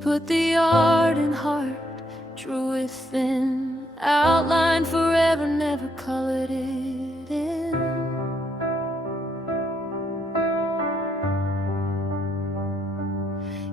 put the art and heart, drew it thin, outlined forever, never colored it in.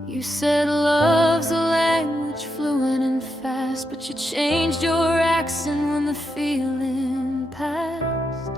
You said love's a language fluent and fast, but you changed your accent when the feeling passed.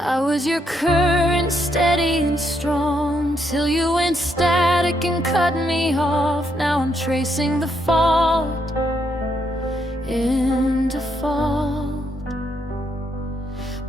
I was your current, steady and strong, till you went static and cut me off. Now I'm tracing the fault in default,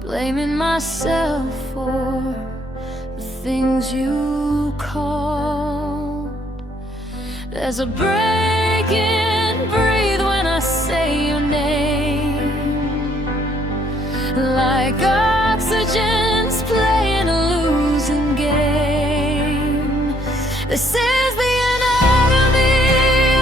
blaming myself for the things you called. There's a break and breathe when I say your name, like oxygen's playing a losing game. This is the anatomy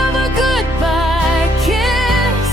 of a goodbye kiss,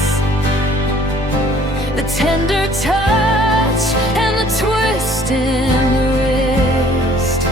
the tender touch and the twist in the wrist.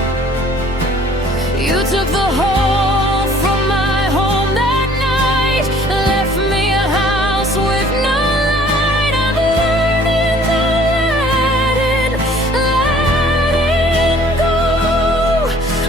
You took the whole from my home that night, left me a house with no light. I'm learning the letting go,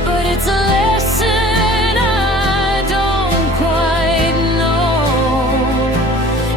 but it's a lesson I don't quite know.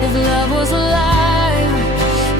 If love was alive,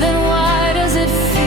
then why does it feel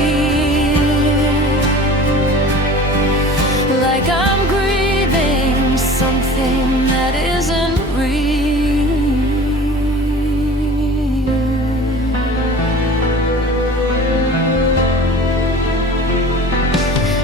like I'm grieving something that isn't real?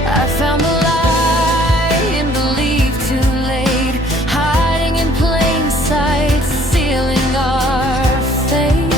I found the lie and belief too late, hiding in plain sight, sealing our fate.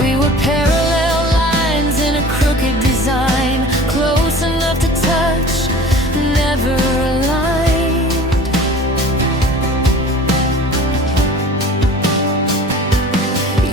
We were parallel lines in a crooked design, close enough to touch, never aligned.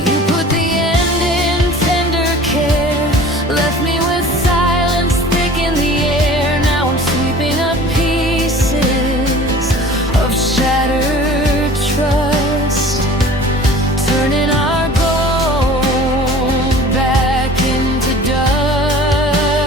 You put the end in tender care, left me with silence thick in the air. Now I'm sweeping up pieces of shattered trust, turning our gold back into dust.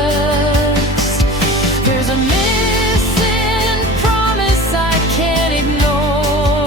There's a missing promise I can't ignore,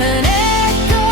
an echo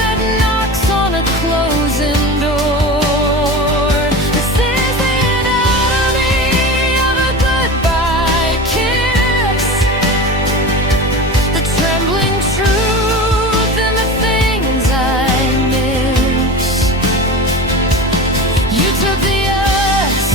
that knocks on a closing door. This is the anatomy of a goodbye kiss, the trembling truth and the things I miss. You took the us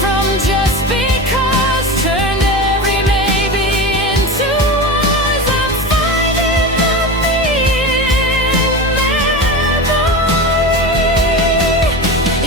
from just because, turned every maybe into was. I'm finding the memory,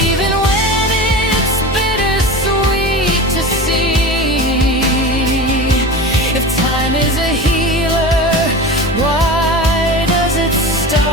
even when it's bittersweet to see. If time is a healer, why does it start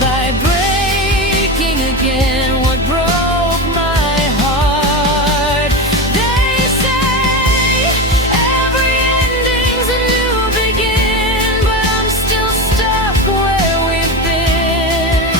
by breaking again what broke my heart? They say every ending's a new begin, but I'm still stuck where we've been.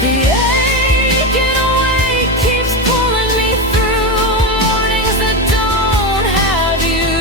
The aching away keeps pulling me through mornings that don't have you.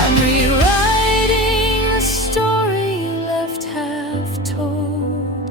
I'm rewriting the story you left half told,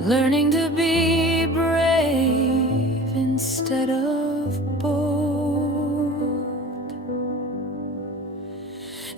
learning to be brave instead of bold.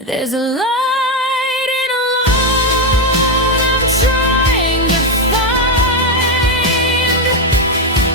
There's a light in a load I'm trying to find,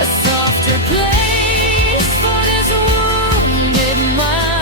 a softer place for this wounded mind.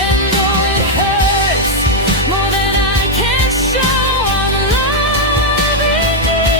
And though it hurts more than I can show, I'm loving it.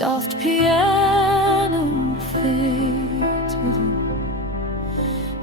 soft piano fades within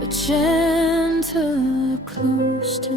a gentle acoustic.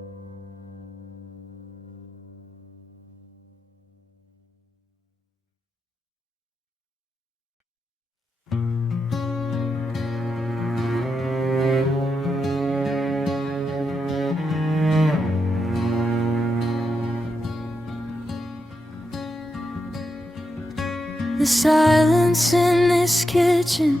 The silence in this kitchen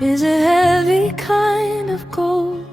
is a heavy kind of gold.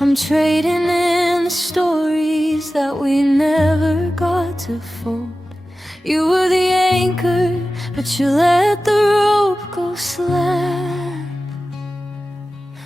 I'm trading in the stories that we never got to fold. You were the anchor, but you let the rope go slack.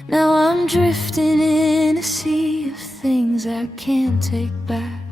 Now I'm drifting in a sea of things I can't take back.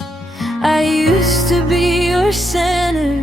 I used to be your center,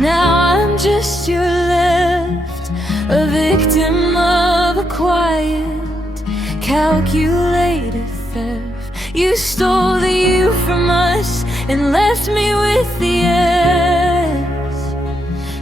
now I'm just your left, a victim of a quiet, calculated theft. You stole the you from us and left me with the S,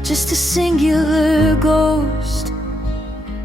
just a singular ghost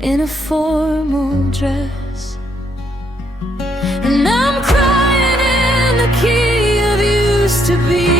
in a formal dress. And I'm crying in the key of used to be,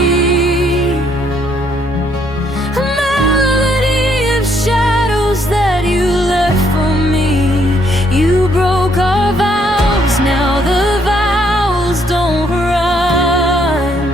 that you left for me. You broke our vows, now the vows don't rhyme.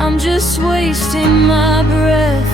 I'm just wasting my breath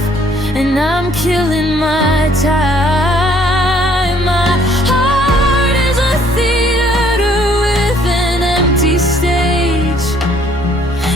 and I'm killing my time. My heart is a theater with an empty stage,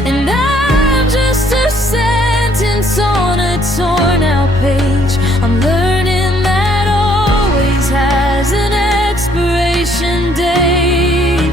and I'm just a sentence on a torn out page. I'm learning an expiration date,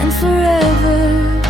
and forever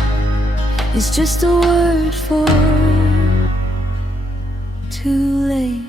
is just a word for too late.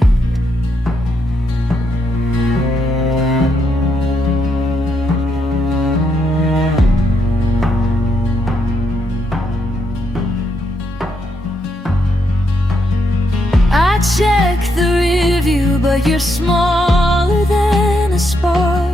I check the review, but you're smaller than a spark.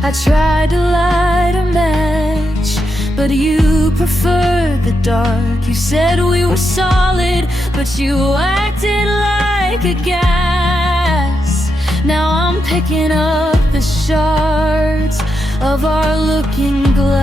I tried to light a match, but you preferred the dark. You said we were solid, but you acted like a gas. Now I'm picking up the shards of our looking glass.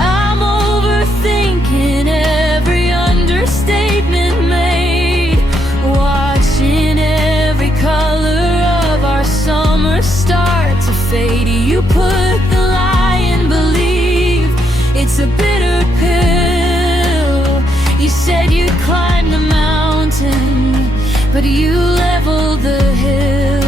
I'm overthinking every understatement made, watching every color of our summer start to fade. You put the lie in believe, it's a bitter pill. You said you'd climb the mountain, but you leveled the hill.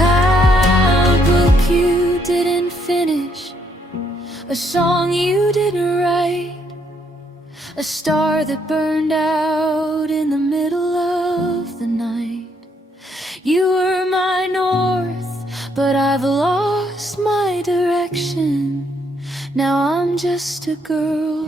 A book you didn't finish, a song you didn't write, a star that burned out in the middle of the night. You were my north, but I've lost my direction. Now I'm just a girl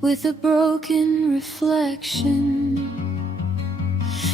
with a broken reflection.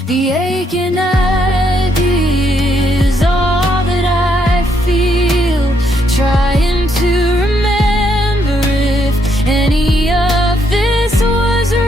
The aching idea is all that I feel, trying to remember if any of this was real.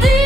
The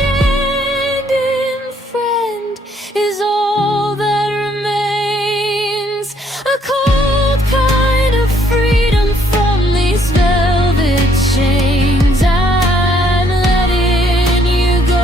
ending friend is all that remains, a cold kind of freedom from these velvet chains. I'm letting you go.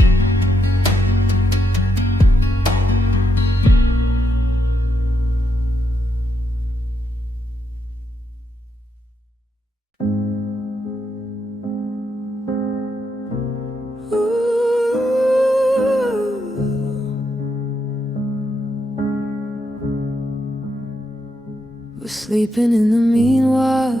sleeping in the meanwhile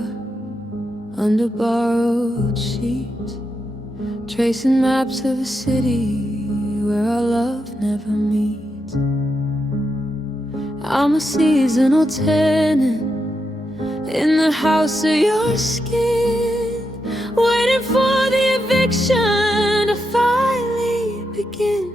under borrowed sheets, tracing maps of a city where our love never meets. I'm a seasonal tenant in the house of your skin, waiting for the eviction to finally begin.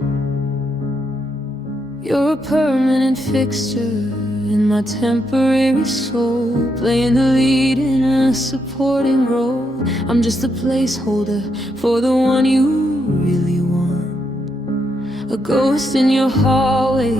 You're a permanent fixture in my temporary soul, playing the lead in a supporting role. I'm just a placeholder for the one you really want, a ghost in your hallway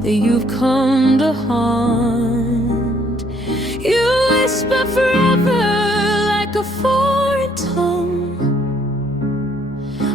that you've come to haunt. You whisper forever like a foreign tongue,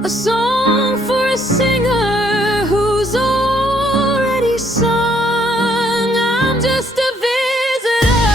a song for a singer who's already sung. I'm just a visitor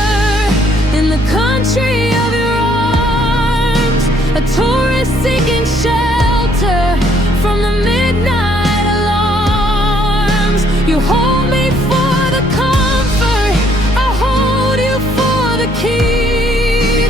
in the country of your arms, a tourist seeking shelter from the midnight alarms. You hold me for the comfort, I hold you for the key,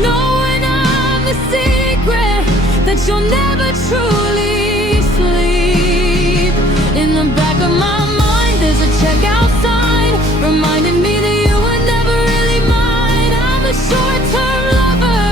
knowing I'm the secret that you'll never truly sleep. In the back of my mind there's a checkout sign reminding me that you were never really mine. I'm a short-term lover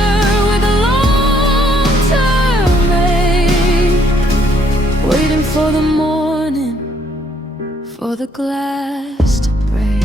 with a long-term ache, waiting for the morning, for the glass to break.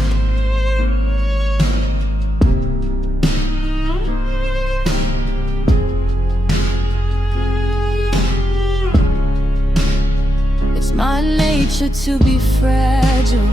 It's my nature to be fragile,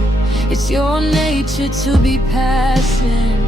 it's your nature to be passing,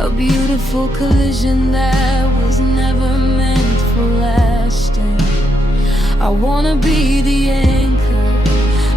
a beautiful collision that was never meant for lasting. I wanna be the anchor,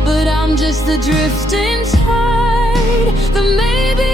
but I'm just the drifting tide, the maybe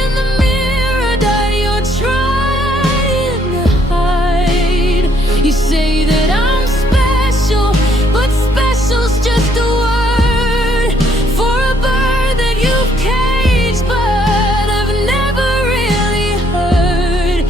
in the mirror that you're trying to hide. You say that I'm special, but special's just a word for a bird that you've caged but have never really heard.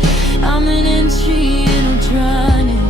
I'm an entry in a drowning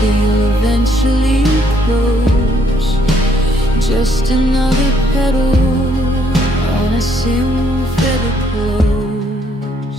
that you'll eventually close, just another petal on a silver close.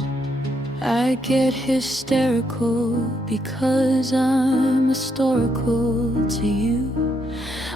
I get hysterical because I'm historical to you,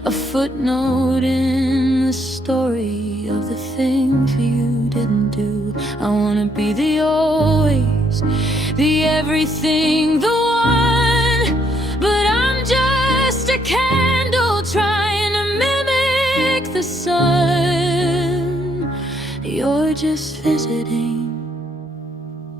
a footnote in the story of the things you didn't do. I wanna be the always, the everything, the one, but I'm just a candle trying to mimic the sun. You're just visiting,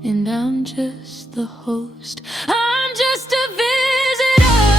and I'm just the host. I'm just a visitor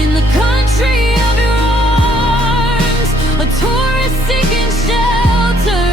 in the country of your arms, a tourist seeking shelter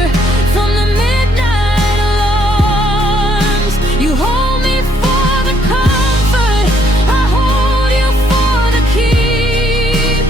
from the midnight alarms. You hold me for the comfort, I hold you for the key,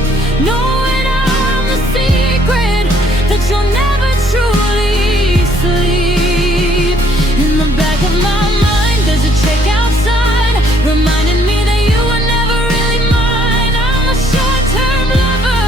knowing I'm the secret that you'll never truly sleep. In the back of my mind there's a checkout sign reminding me that you were never really mine. I'm a short-term lover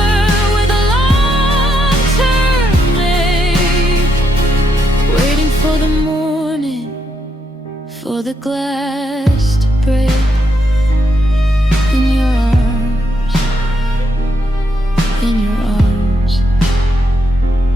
with a long-term ache, waiting for the morning, for the glass to break. In your arms, in your arms,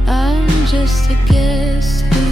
I'm just a guest who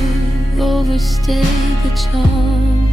overstayed the charm,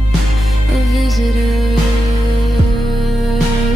a visitor.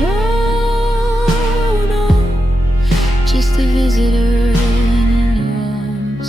Oh no, just a visitor in your arms.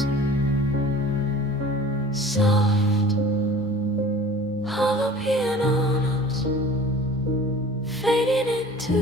Soft, hollow piano notes fading into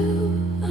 a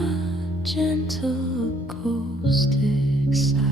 gentle acoustic sigh.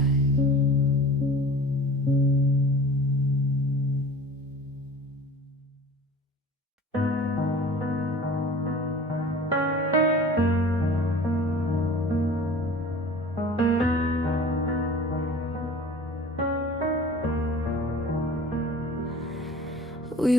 We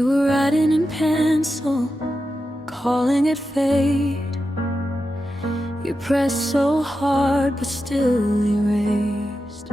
crystal, calling it fate. You press so hard but still erased.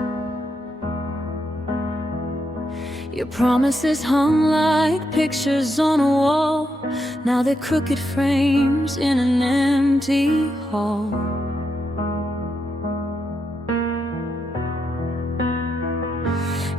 Your promises hung like pictures on a wall. Now they're crooked frames in an empty hall.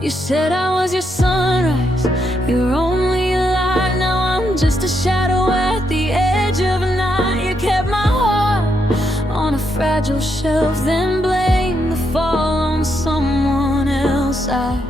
You said I was your sunrise, your only light. Now I'm just a shadow at the edge of a night. You kept my heart on a fragile shelf, then blamed the fall on someone else. I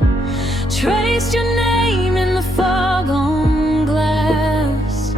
traced your name in the fog on glass,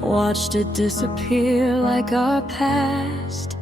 watched it disappear like our past.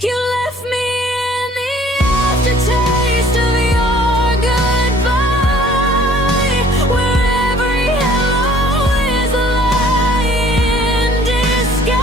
You left me in the aftertaste of your goodbye, where every hello is a lie in disguise.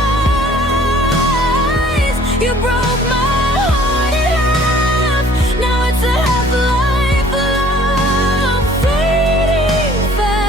You broke my heart in half, now it's a half-life love fading fast.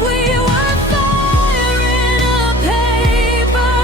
We were fire in a paper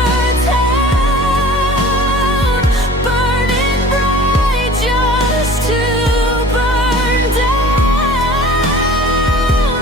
town, burning bright just to burn down.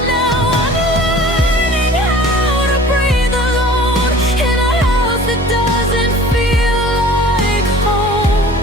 Now I'm learning how to breathe alone in a house that doesn't feel like home.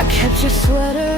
I kept your sweater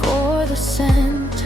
for the scent,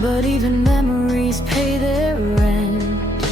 but even memories pay their rent,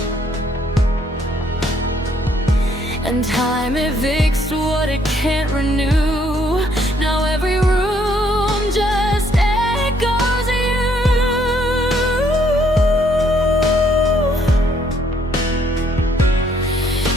and time evicts what it can't renew. Now every room just echoes you.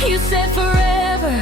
You said forever,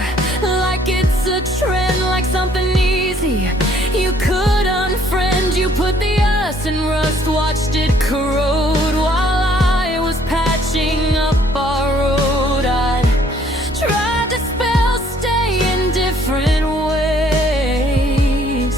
like it's a trend, like something easy you could unfriend. You put the us in rust, watched it corrode while I was patching up our road. I'd tried to spell stay in different ways,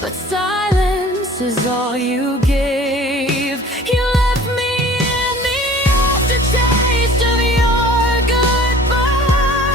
but silence is all you gave. You left me in the aftertaste of your goodbye,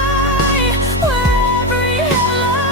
where every hello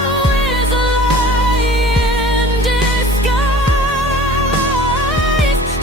is a lie in disguise.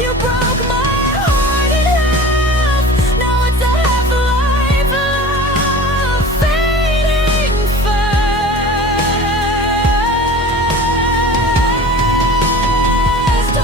You broke my heart in half, now it's a half-life love fading fast.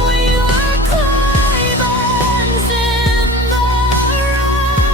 We were climbers in the rough.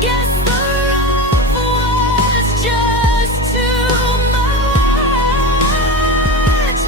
Guess the rough was just too much.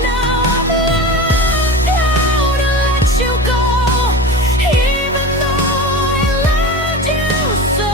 Now I've learned how to let you go, even though I loved you so.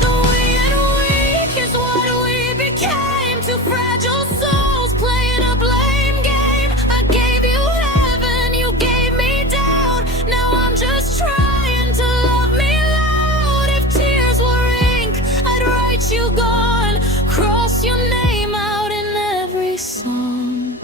The we and weak is what we became. Two fragile souls playing a blame game. I gave you heaven, you gave me down. Now I'm just trying to love me loud. If tears were ink, I'd write you gone, cross your name out in every song.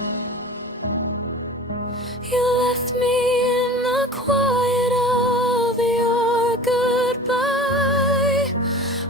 You left me in the quiet of your goodbye,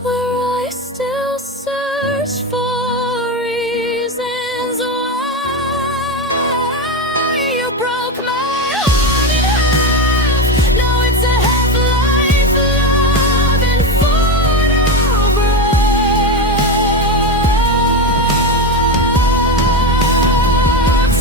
where I still search for reasons why. You broke my heart in half, now it's a half-life love and photo graphs.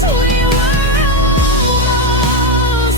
We were almost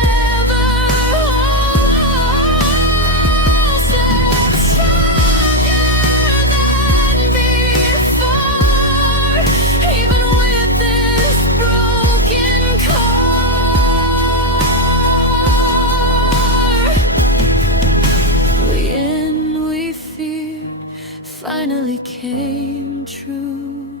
became true,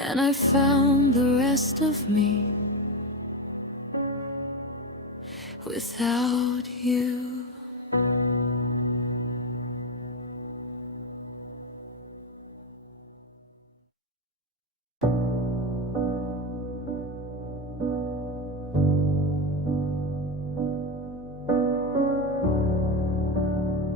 and I found the rest of me without you.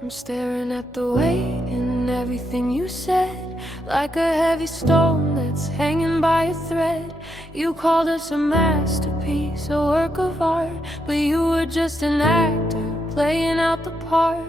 I'm staring at the weight in everything you said, like a heavy stone that's hanging by a thread. You called us a masterpiece, a work of art, but you were just an actor playing out the part.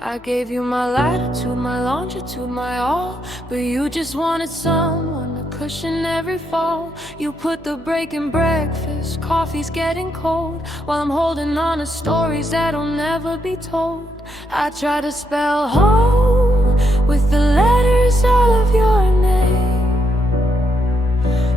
I gave you my latitude, my longitude, my all, but you just wanted someone to cushion every fall. You put the break in breakfast, coffee's getting cold, while I'm holding on to stories that'll never be told. I try to spell home with the letters all of your name,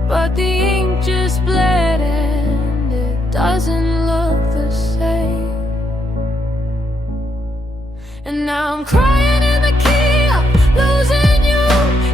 but the ink just bled and it doesn't look the same. And now I'm crying in the key of losing you,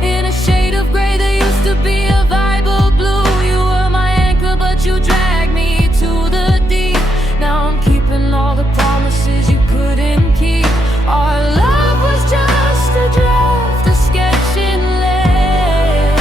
in a shade of gray that used to be a Bible blue. You were my anchor, but you dragged me to the deep. Now I'm keeping all the promises you couldn't keep. Our love was just a draft, a sketch in lead,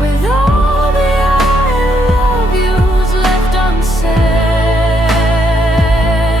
with all the I love yous left unsaid.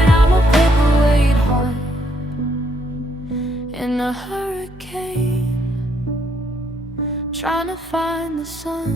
I'm a paperweight heart in a hurricane, trying to find the sun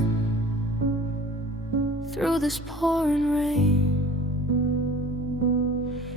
through this pouring rain.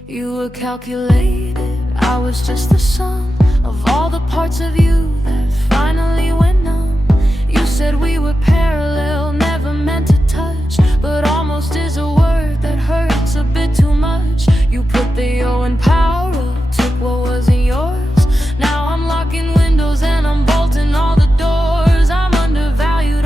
You were calculated, I was just the sum of all the parts of you that finally went numb. You said we were parallel, never meant to touch, but almost is a word that hurts a bit too much. You put the yo in power up, took what wasn't yours. Now I'm locking windows and I'm bolting all the doors. I'm undervalued,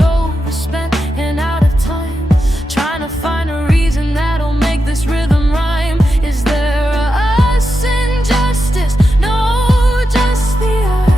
overspent and out of time, trying to find a reason that'll make this rhythm rhyme. Is there us in justice? No, just the eye,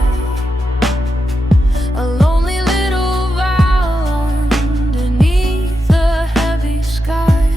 a lonely little vowel underneath the heavy sky.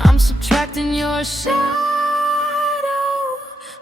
I'm subtracting your shadow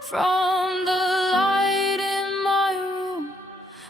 from the light in my room,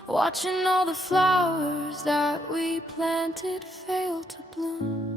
watching all the flowers that we planted fail to bloom.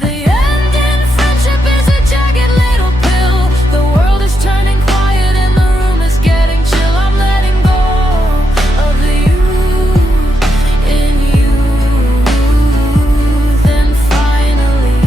The end in friendship is a jagged little pill. The world is turning quiet and the room is getting chill. I'm letting go of the youth in youth, and finally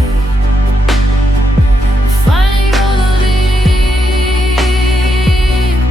finding all of the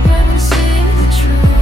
where we see the truth.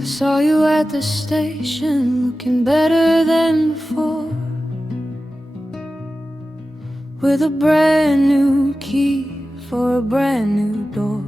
I saw you at the station, looking better than before, with a brand new key for a brand new door.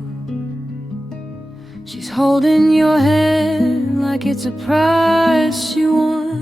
She's holding your hand like it's a prize you won,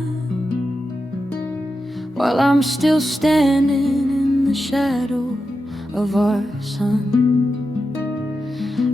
while I'm still standing in the shadow of our sun.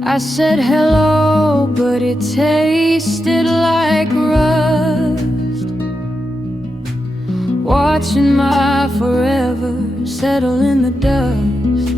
I said hello, but it tasted like rust, watching my forever settle in the dust.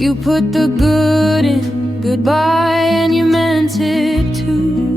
You put the good in goodbye and you meant it too,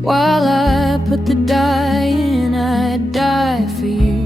while I put the die in, I'd die for you.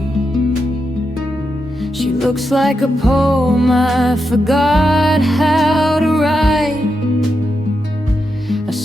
She looks like a poem I forgot how to write,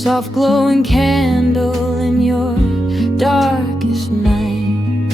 soft glowing candle in your darkest night.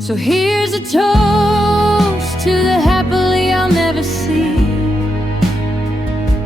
So here's a toast to the happily I'll never see.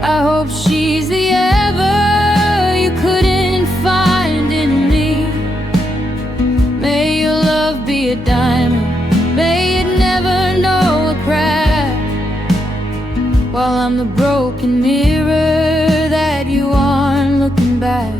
I hope she's the ever you couldn't find in me. May your love be a diamond, may it never know a crack, while I'm the broken mirror that you aren't looking back.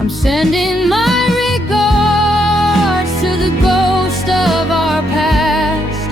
I'm sending my regards to the ghost of our past.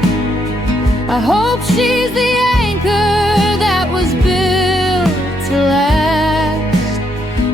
I hope she's the anchor that was built to last.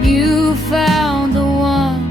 You found the one,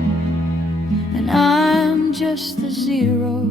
and I'm just the zero.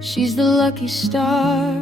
She's the lucky star,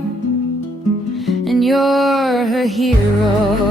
and you're her hero.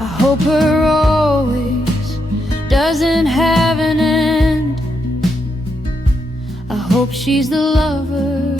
I hope her always doesn't have an end. I hope she's the lover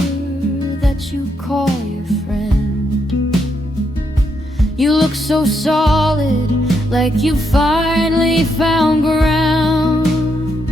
that you call your friend. You look so solid, like you finally found ground,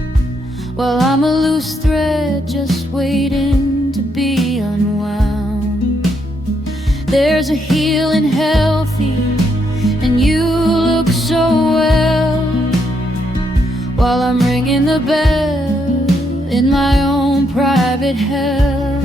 while I'm a loose thread just waiting to be unwound. There's a healing healthy, and you look so well, while I'm ringing the bell in my own private hell.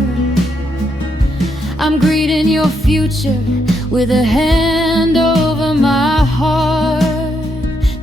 I'm greeting your future with a hand over my heart,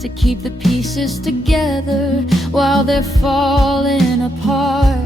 to keep the pieces together while they're falling apart.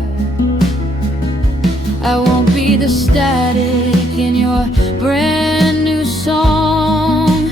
I won't be the static in your brand new song.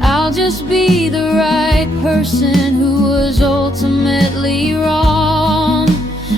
I'll just be the right person who was ultimately wrong.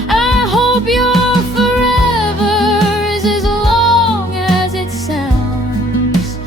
I hope your forever is as long as it sounds,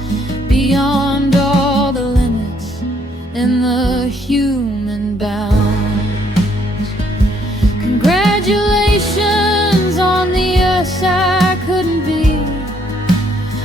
beyond all the limits in the human bounds. Congratulations on the yes I couldn't be.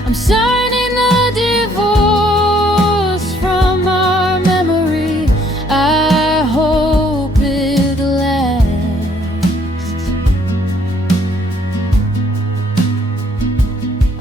I'm signing the divorce from our memory. I hope it lasts.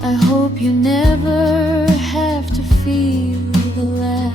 I hope you never have to feel the last.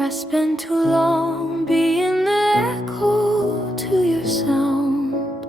I spent too long being the echo to your sound,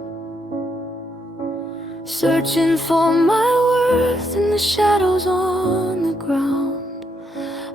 searching for my worth in the shadows on the ground.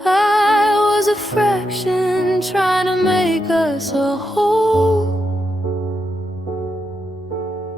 I was a fraction trying to make us a whole,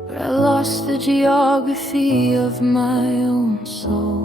but I lost the geography of my own soul.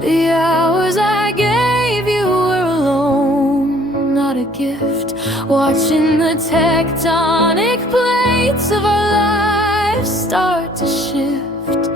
The hours I gave you were alone, not a gift. Watching the tectonic plates of our lives start to shift,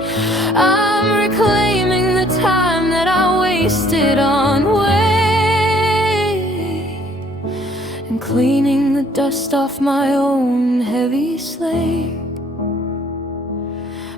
I'm reclaiming the time that I wasted on wait, and cleaning the dust off my own heavy slate.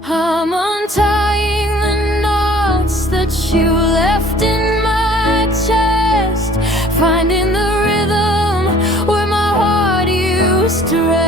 I'm untying the knots that you left in my chest, finding the rhythm where my heart used to rest.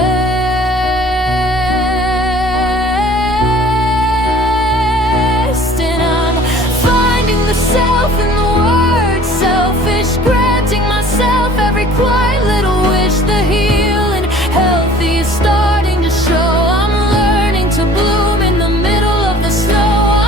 And I'm finding the self in the word selfish, granting myself every quiet little wish. The healing healthy is starting to show. I'm learning to bloom in the middle of the snow.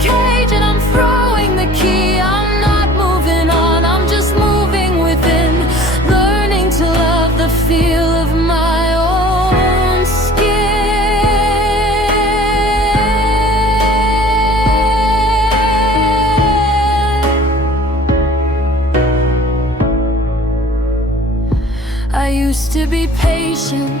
patient.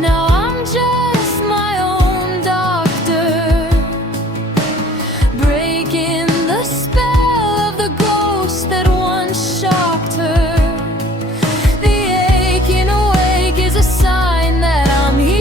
Now I'm just my own doctor, breaking the spell of the ghost that once shocked her. The aching awake is a sign that I'm here,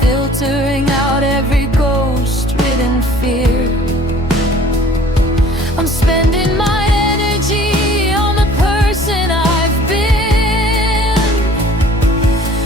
filtering out every ghost-ridden fear. I'm spending my energy on the person I've been,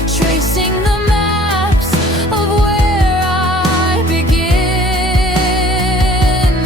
tracing the maps of where I begin.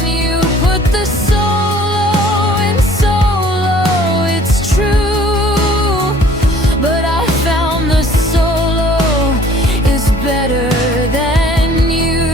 You put the solo in solo, it's true, but I found the solo is better than you.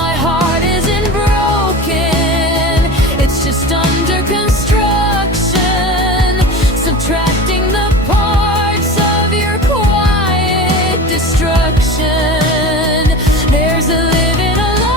My heart isn't broken, it's just under construction, subtracting the parts of your quiet destruction. There's a living alive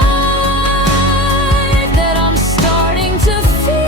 that I'm starting to feel,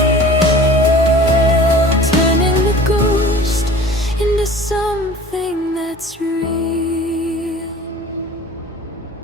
turning the ghost into something that's real.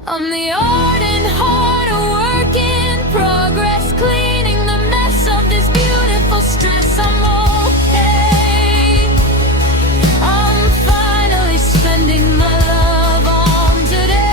I'm the art and heart, a work in progress, cleaning the mess of this beautiful stress. I'm okay, I'm finally spending my love on today.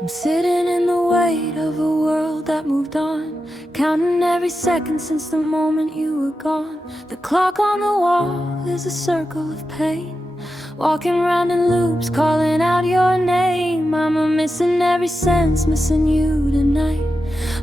I'm sitting in the weight of a world that moved on, counting every second since the moment you were gone. The clock on the wall is a circle of pain, walking round in loops, calling out your name. I'm missing every sense, missing you tonight.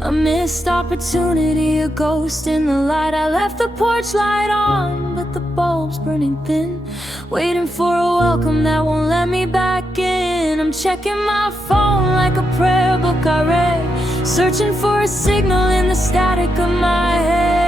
A missed opportunity, a ghost in the light. I left the porch light on, but the bulb's burning thin, waiting for a welcome that won't let me back in. I'm checking my phone like a prayer book I read, searching for a signal in the static of my head.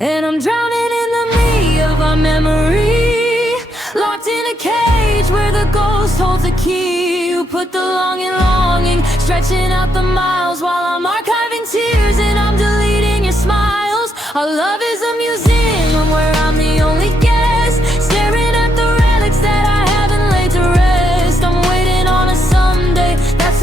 And I'm drowning in the me of our memory, locked in a cage where the ghost holds a key. You put the longing, stretching out the miles, while I'm archiving tears and I'm deleting your smiles. Our love is a museum where I'm the only guest, staring at the relics that I haven't laid to rest. I'm waiting on a someday that's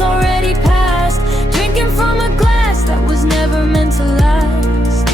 already past, drinking from a glass that was never meant to last.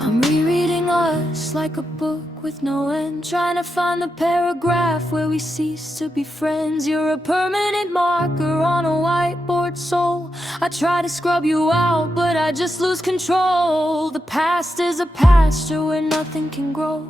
I'm rereading us like a book with no end, trying to find the paragraph where we cease to be friends. You're a permanent marker on a whiteboard soul. I try to scrub you out, but I just lose control. The past is a pasture where nothing can grow,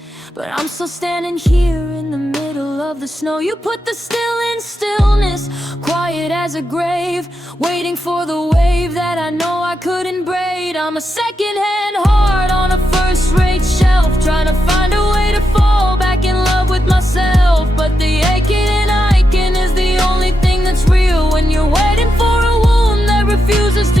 but I'm still standing here in the middle of the snow. You put the still in stillness, quiet as a grave, waiting for the wave that I know I couldn't braid. I'm a second-hand heart on a first-rate shelf, trying to find a way to fall back in love with myself. But the aching and aching is the only thing that's real when you're waiting for a wound that refuses to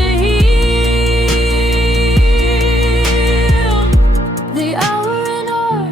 heal. The hour and hour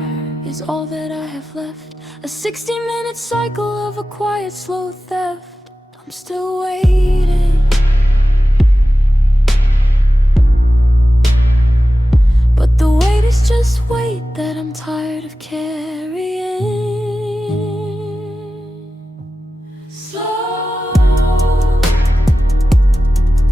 is all that I have left, a 60-minute cycle of a quiet, slow theft. I'm still waiting, but the weight is just weight that I'm tired of carrying. Slow,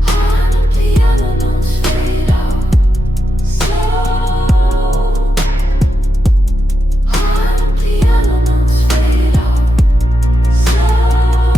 heart and piano notes fade out. Slow, heart and piano notes fade out. Slow.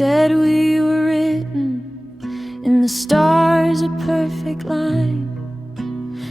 said we were written in the stars, a perfect line,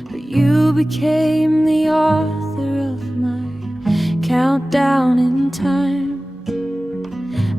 but you became the author of my countdown in time.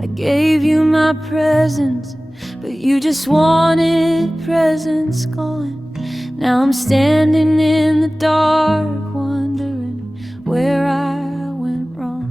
I gave you my presents, but you just wanted presents gone. Now I'm standing in the dark, wondering where I went wrong.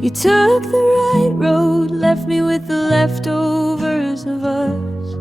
You took the right road, left me with the leftovers of us,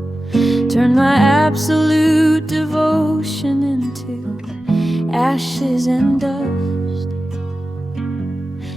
turned my absolute devotion into ashes and dust.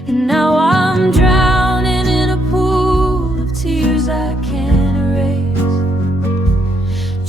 And now I'm drowning in a pool of tears I can't erase,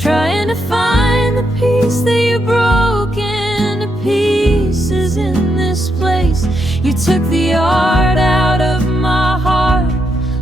trying to find the piece that you broke into pieces in this place. You took the art out of my heart,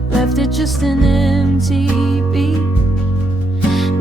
left it just an empty beat.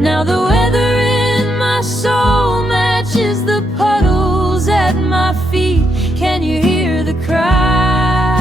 Now the weather in my soul matches the puddles at my feet. Can you hear the cry?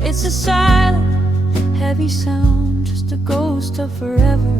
It's a silent, heavy sound, just a ghost of forever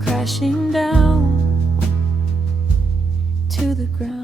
crashing down to the ground.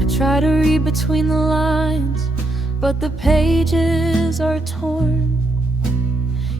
I try to read between the lines, but the pages are torn.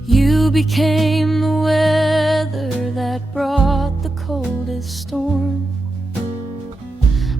You became the weather that brought the coldest storm.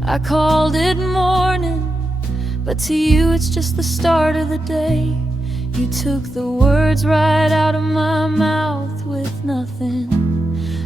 I called it morning, but to you it's just the start of the day. You took the words right out of my mouth with nothing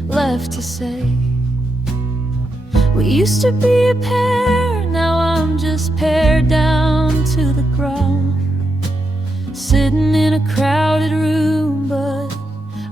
left to say. We used to be a pair, now I'm just pared down to the ground, sitting in a crowded room but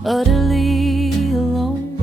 utterly alone.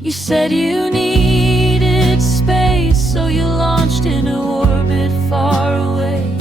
You said you needed space, so you launched into orbit far away,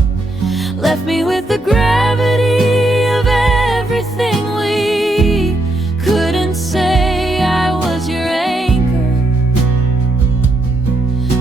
left me with the gravity of everything we couldn't say. I was your anchor,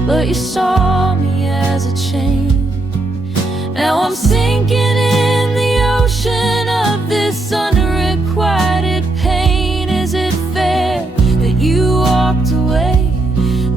but you saw me as a chain. Now I'm sinking in the ocean of this unrequited pain. Is it fair that you walked away,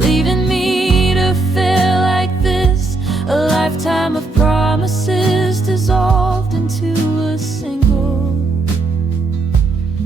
leaving me to fail like this? A lifetime of promises dissolved into a single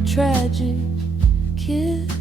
tragic kiss.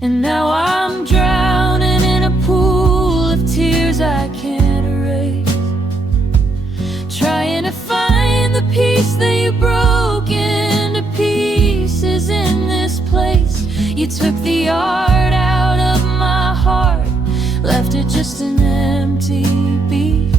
And now I'm drowning in a pool of tears I can't erase, trying to find the piece that you broke into pieces in this place. You took the art out of my heart, left it just an empty beat.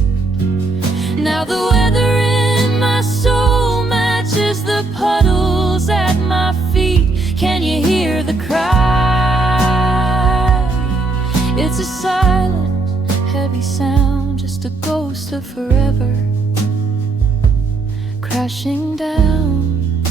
Now the weather in my soul matches the puddles at my feet. Can you hear the cry? It's a silent, heavy sound, just a ghost of forever crashing down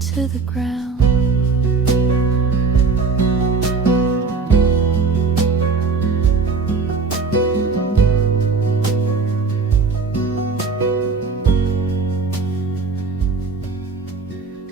to the ground.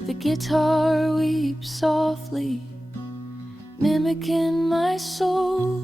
The guitar weeps softly, mimicking my soul.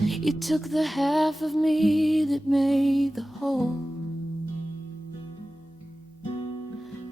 You took the half of me that made the whole.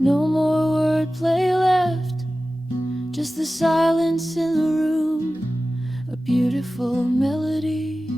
No more wordplay left, just the silence in the room. A beautiful melody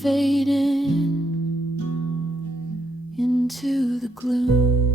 fading into the gloom.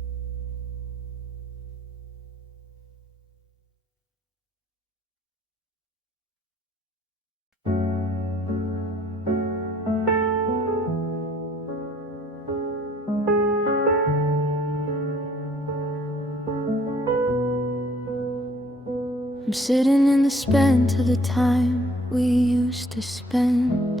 sitting in the spent of the time we used to spend,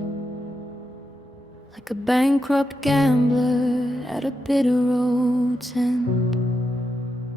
like a bankrupt gambler at a bitter road's end.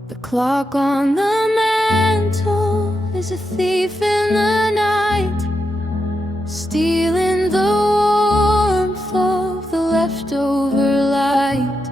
The clock on the mantle is a thief in the night, stealing the warmth of the leftover light.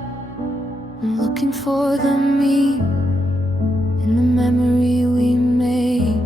I'm looking for the me in the memory we made,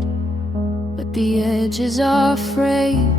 but the edges are frayed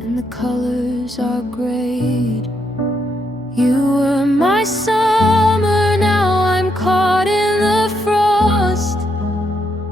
and the colors are grayed. You were my summer, now I'm caught in the frost,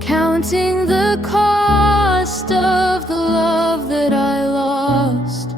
counting the cost of the love that I lost.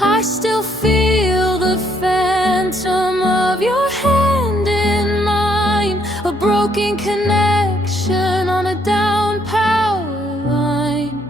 I still feel the phantom of your hand in mine, a broken connection on a down power line.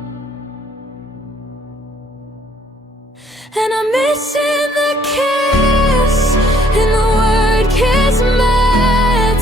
And I'm missing the kiss and the word kiss met,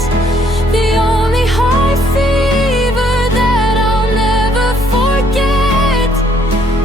the only high fever that I'll never forget.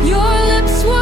Your lips were a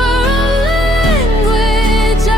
language I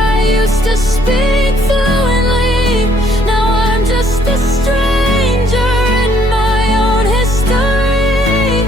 used to speak fluently. Now I'm just a stranger in my own history.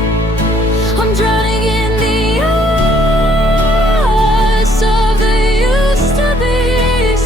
I'm drowning in the eyes of the used to be's,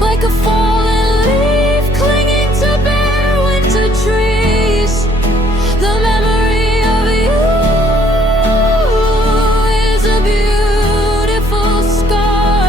like a fallen leaf clinging to bare winter trees. The memory of you is a beautiful scar.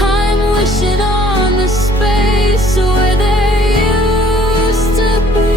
I'm wishing on the space where there used to be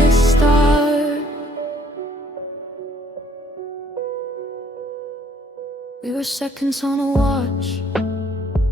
a star. We were seconds on a watch,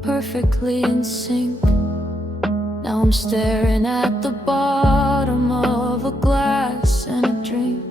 perfectly in sync. Now I'm staring at the bottom of a glass and a drink.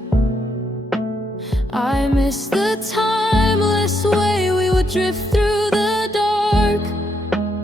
I miss the timeless way we would drift through the dark,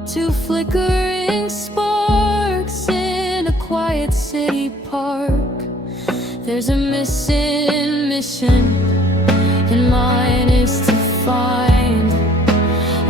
two flickering sparks in a quiet city park. There's a missing mission, and mine is to find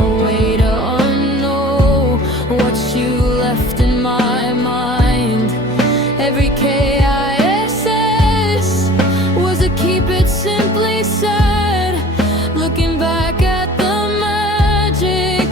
a way to unknow what you left in my mind. Every KISS was a keep it simply said, looking back at the magic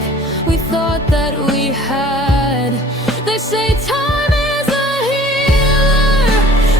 we thought that we had. They say time is a healer,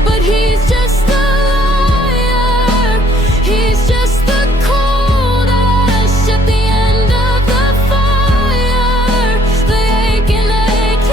but he's just a liar. He's just the cold ash at the end of the fire. The ache and ache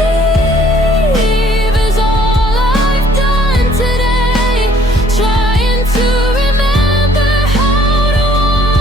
leave is all I've done today, trying to remember how to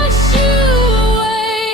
wash you away.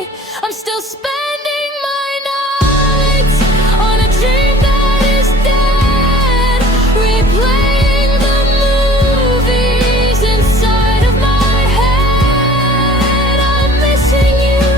I'm still spending my nights on a dream that is dead, replaying the movies inside of my head. I'm missing you,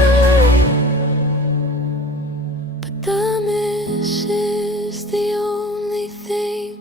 but the miss is the only thing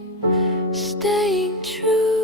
staying true.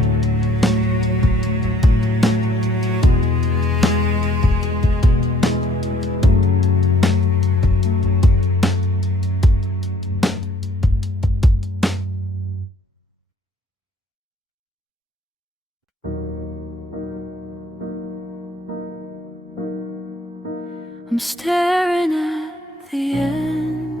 I'm staring at the end,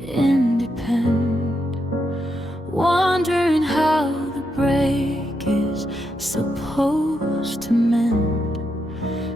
independent, wondering how the break is supposed to mend.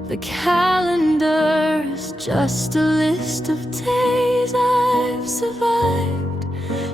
The calendar is just a list of days I've survived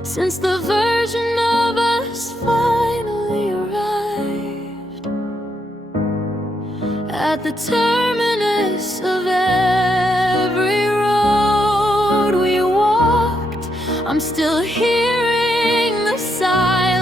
since the version of us finally arrived at the terminus of every road we walked. I'm still hearing the silence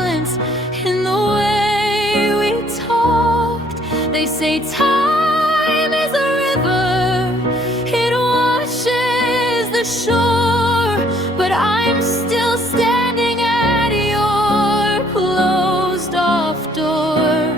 They say time is a river, it washes the shore, but I'm still standing at your closed off door.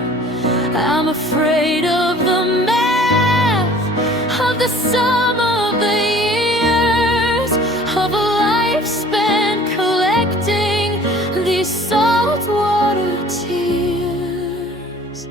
I'm afraid of the math, of the sum of the years, of a life spent collecting these saltwater tears.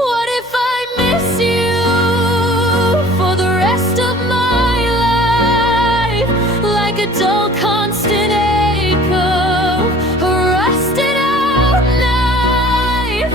What if I miss you for the rest of my life, like a dull constant echo, a rusted out knife?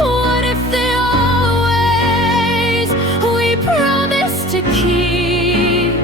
What if the always we promised to keep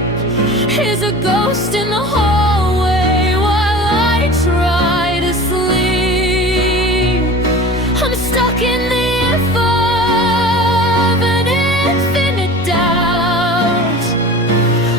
is a ghost in the hallway while I try to sleep? I'm stuck in the if of an infinite doubt,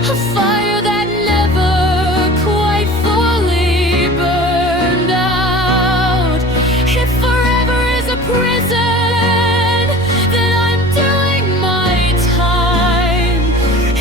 a fire that never quite fully burned out. If forever is a prison, then I'm doing my time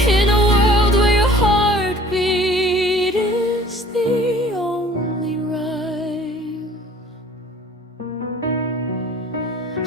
in a world where your heartbeat is the only rhyme.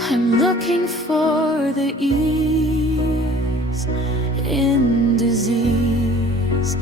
I'm looking for the ease in disease,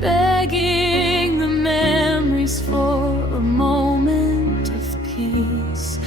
begging the memories for a moment of peace.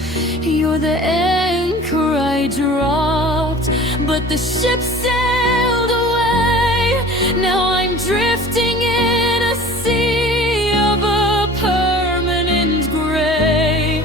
You're the anchor I dropped, but the ship sailed away. Now I'm drifting in a sea of a permanent gray.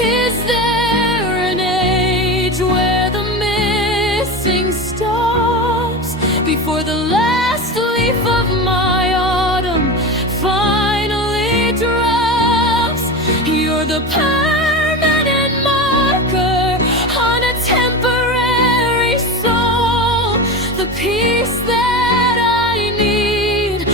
Is there an age where the missing stops before the last leaf of my autumn finally drops? You're the permanent marker on a temporary soul, the peace that I need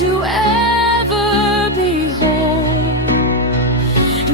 to ever be whole.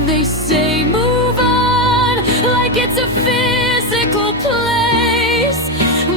They say move on like it's a physical place,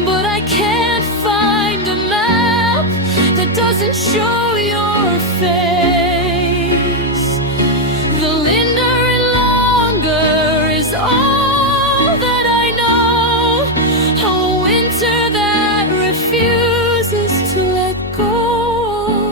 but I can't find a map that doesn't show your face. The lingering longer is all that I know, a winter that refuses to let go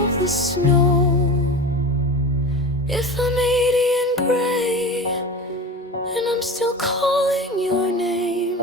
of the snow. If I'm 80 and gray and I'm still calling your name,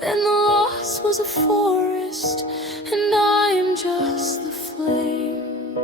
then the loss was a forest and I'm just the flame.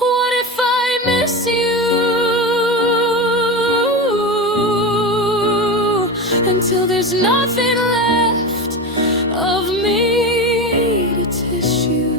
What if I miss you until there's nothing left of me to tissue?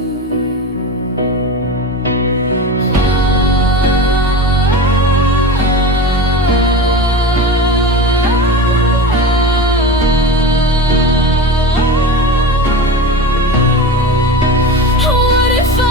What if I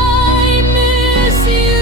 miss you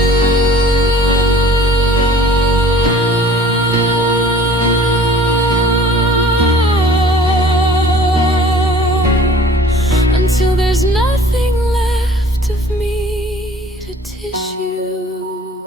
until there's nothing left of me to tissue?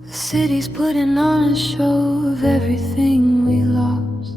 The city's putting on a show of everything we lost,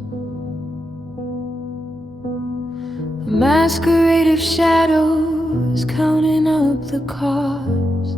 a masquerade of shadows counting up the cost.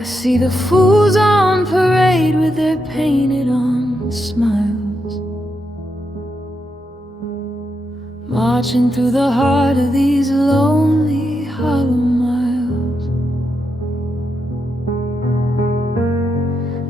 I see the fools on parade with their painted on smiles, marching through the heart of these lonely hollow miles.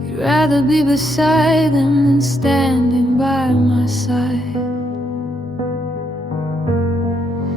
You'd rather be beside them than standing by my side.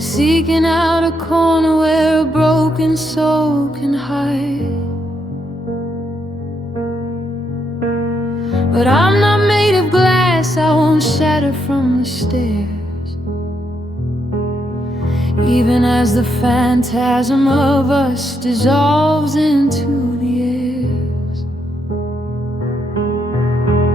seeking out a corner where a broken soul can hide. But I'm not made of glass, I won't shatter from the stairs, even as the phantasm of us dissolves into the airs.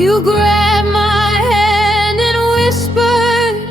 You grabbed my hand and whispered,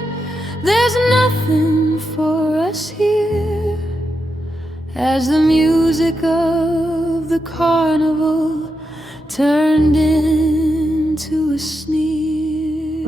there's nothing for us here, as the music of the carnival turned into a sneer.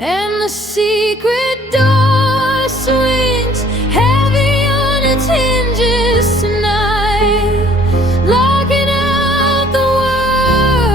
And the secret door swings heavy on its hinges tonight, locking out the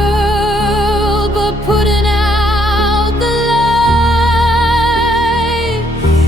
world but putting out the light.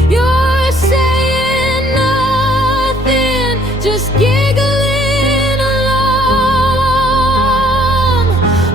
You're saying nothing, just giggling along,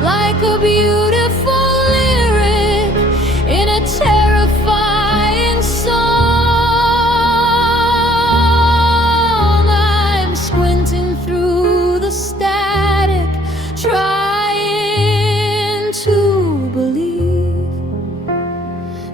like a beautiful lyric in a terrifying song. I'm squinting through the static, trying to believe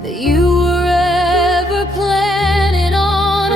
that you were ever planning on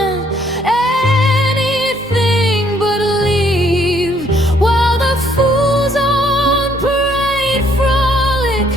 anything but leave, while the fools on parade frolic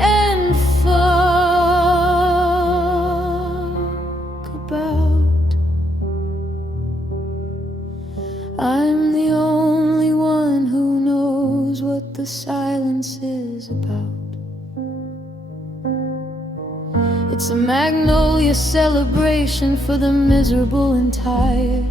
and fuck about. I'm the only one who knows what the silence is about. It's a magnolia celebration for the miserable and tired,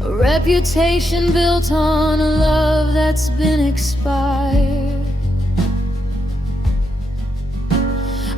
a reputation built on a love that's been expired.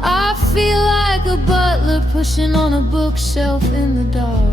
I feel like a butler pushing on a bookshelf in the dark,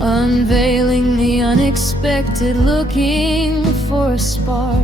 unveiling the unexpected, looking for a spark.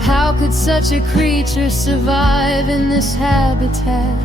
How could such a creature survive in this habitat,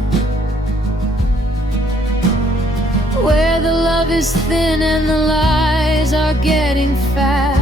where the love is thin and the lies are getting fat?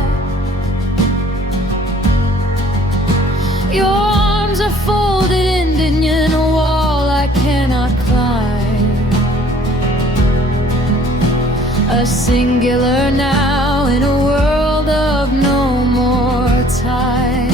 Your arms are folded in a wall I cannot climb, a singular now in a world of no more time.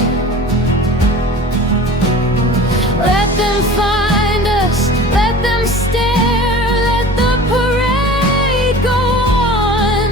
Let them find us, let them stare, let the parade go on.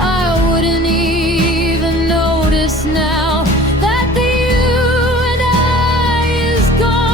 I wouldn't even notice now that the you and I is gone.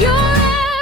Your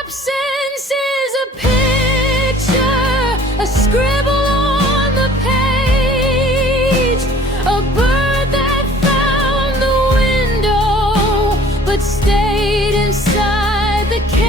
absence is a picture, a scribble on the page, a bird that found the window but stayed inside the cage.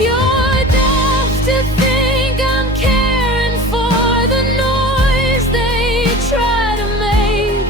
You're deaf to think I'm caring for the noise they try to make,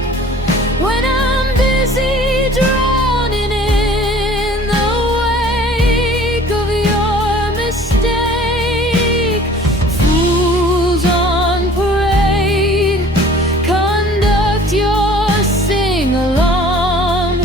when I'm busy drowning in the wake of your mistake. Fools on parade, conduct your sing-along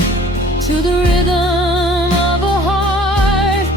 to the rhythm of a heart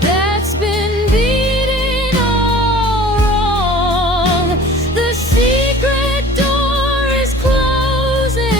that's been beating all wrong. The secret door is closing,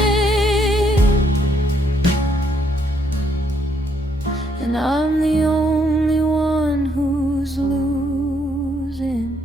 and I'm the only one who's losing.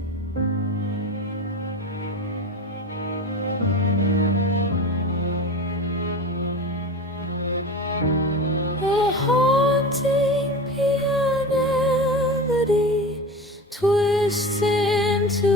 A haunting piano melody twists into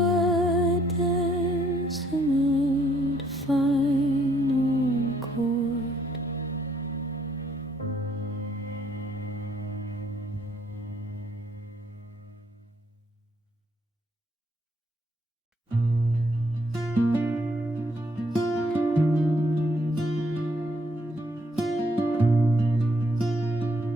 a dancing final chord.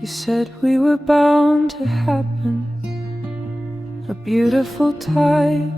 You said we were bound to happen, a beautiful time,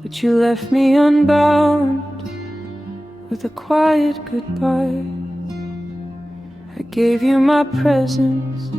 but you left me unbound with a quiet goodbye. I gave you my presence,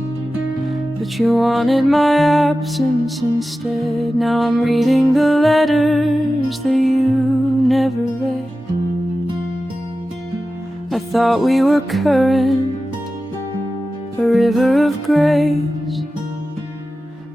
but you wanted my absence instead. Now I'm reading the letters that you never read. I thought we were current, a river of grace,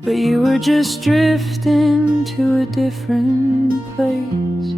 but you were just drifting to a different place.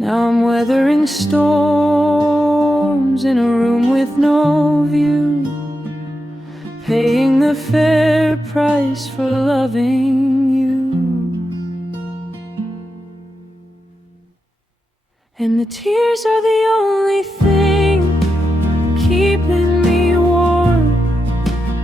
Now I'm weathering storms in a room with no view, paying the fair price for loving you. And the tears are the only thing keeping me warm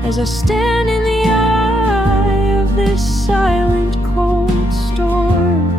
as I stand in the eye of this silent cold storm.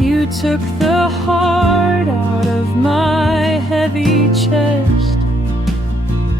You took the heart out of my heavy chest,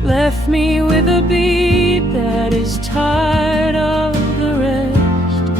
left me with a beat that is tired of the rest.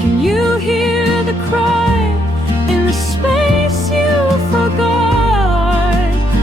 Can you hear the cry in the space you forgot?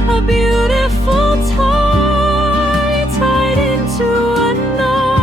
A beautiful tie tied into a knot.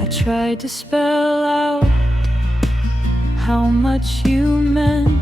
I tried to spell out how much you meant,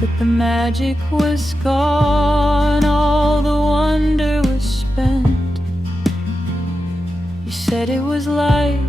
but the magic was gone, all the wonder was spent. You said it was light,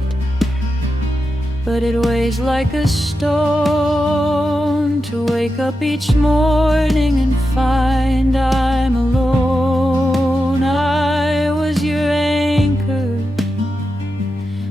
but it weighs like a stone, to wake up each morning and find I'm alone. I was your anchor,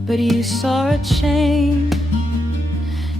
but you saw a chain,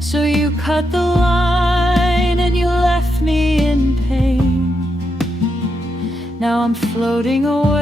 so you cut the line and you left me in pain. Now I'm floating away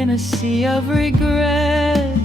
in a sea of regret,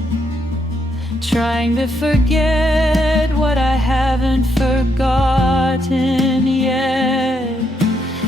trying to forget what I haven't forgotten yet.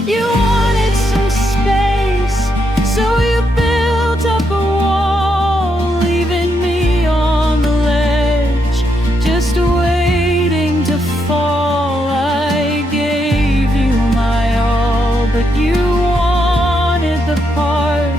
You wanted some space, so you built up a wall, leaving me on the ledge, just waiting to fall. I gave you my all, but you wanted the part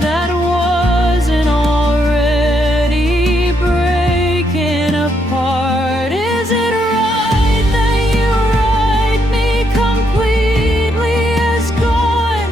that wasn't already breaking apart. Is it right that you write me completely as gone,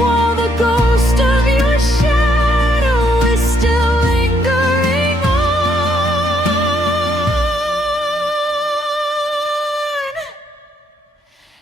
while the ghost of your shadow is still lingering on?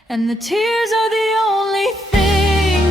And the tears are the only thing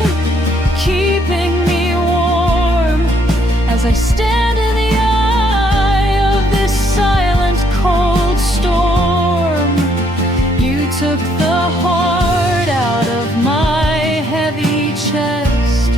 keeping me warm as I stand in the eye of this silent cold storm. You took the heart out of my heavy chest,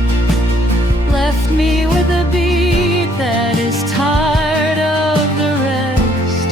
left me with a beat that is tired of the rest.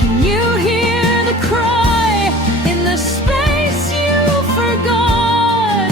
Can you hear the cry in the space you forgot?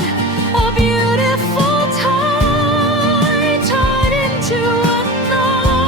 A beautiful tie tied into a knot.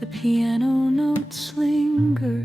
The piano notes linger,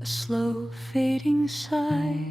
a slow fading sigh,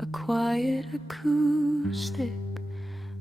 a quiet acoustic,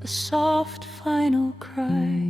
a soft final cry.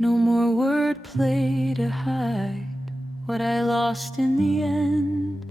No more wordplay to hide what I lost in the end,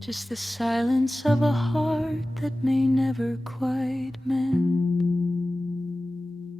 just the silence of a heart that may never quite mend.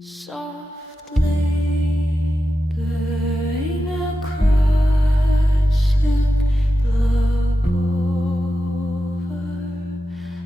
Soft labor in acoustic, blow over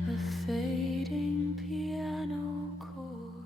a fading piano chord.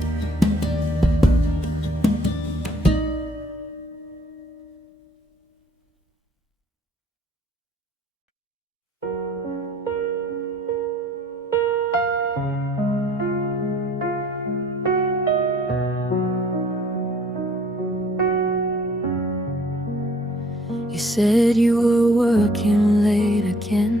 said you were working late again,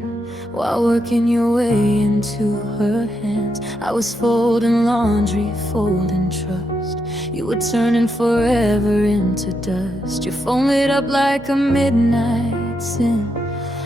while working your way into her hands. I was folding laundry, folding trust. You were turning forever into dust. Your phone lit up like a midnight sin,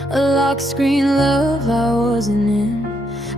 a lock screen love I wasn't in.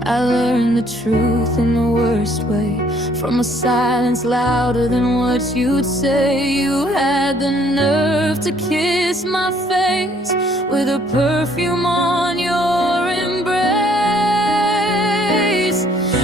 I learned the truth in the worst way, from a silence louder than what you'd say. You had the nerve to kiss my face with a perfume on your embrace.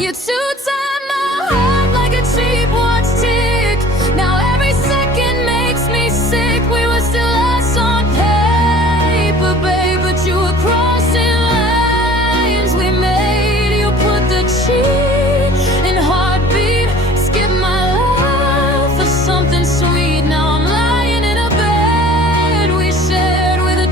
You two-timed my heart like a cheap watch tick. Now every second makes me sick. We were still us on paper, babe, but you were crossing lines we made. You put the cheat in heartbeat, skip my life for something sweet. Now I'm lying in a bed we shared with a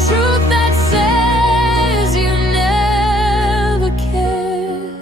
truth that says you never cared.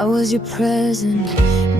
I was your present,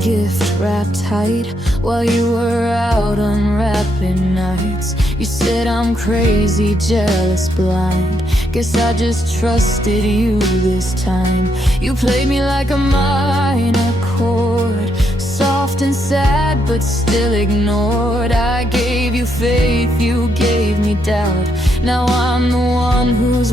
gift wrapped tight, while you were out unwrapping nights. You said I'm crazy, jealous, blind. Guess I just trusted you this time. You played me like a minor chord, soft and sad but still ignored. I gave you faith, you gave me doubt. Now I'm the one who's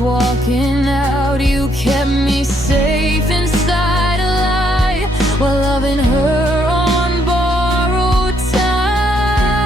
walking out. You kept me safe inside a lie, while loving her on borrowed time.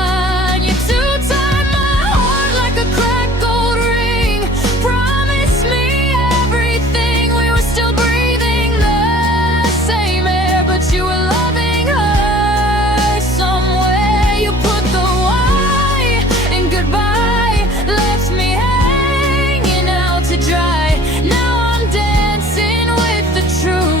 You two-timed my heart like a cracked gold ring. Promised me everything. We were still breathing the same air, but you were loving her somewhere. You put the why in goodbye, left me hanging out to dry. Now I'm dancing with the truth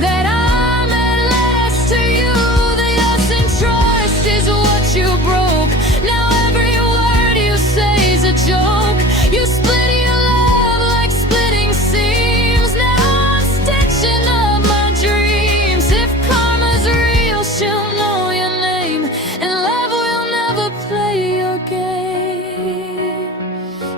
that I'm at last to you. The us and trust is what you broke. Now every word you say is a joke. You split your love like splitting seams. Now I'm stitching up my dreams. If karma's real, she'll know your name, and love will never play your game.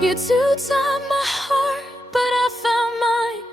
You two-timed my heart, but I found mine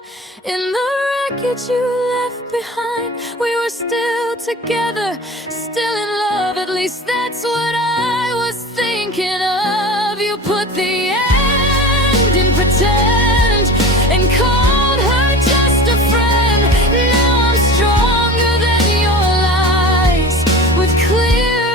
in the wreckage you left behind. We were still together, still in love. At least that's what I was thinking of. You put the end in pretend and called her just a friend. Now I'm stronger than your lies, with clear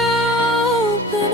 open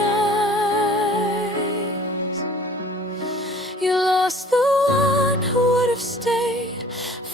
eyes. You lost the one who would have stayed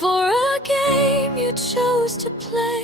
for a game you chose to play.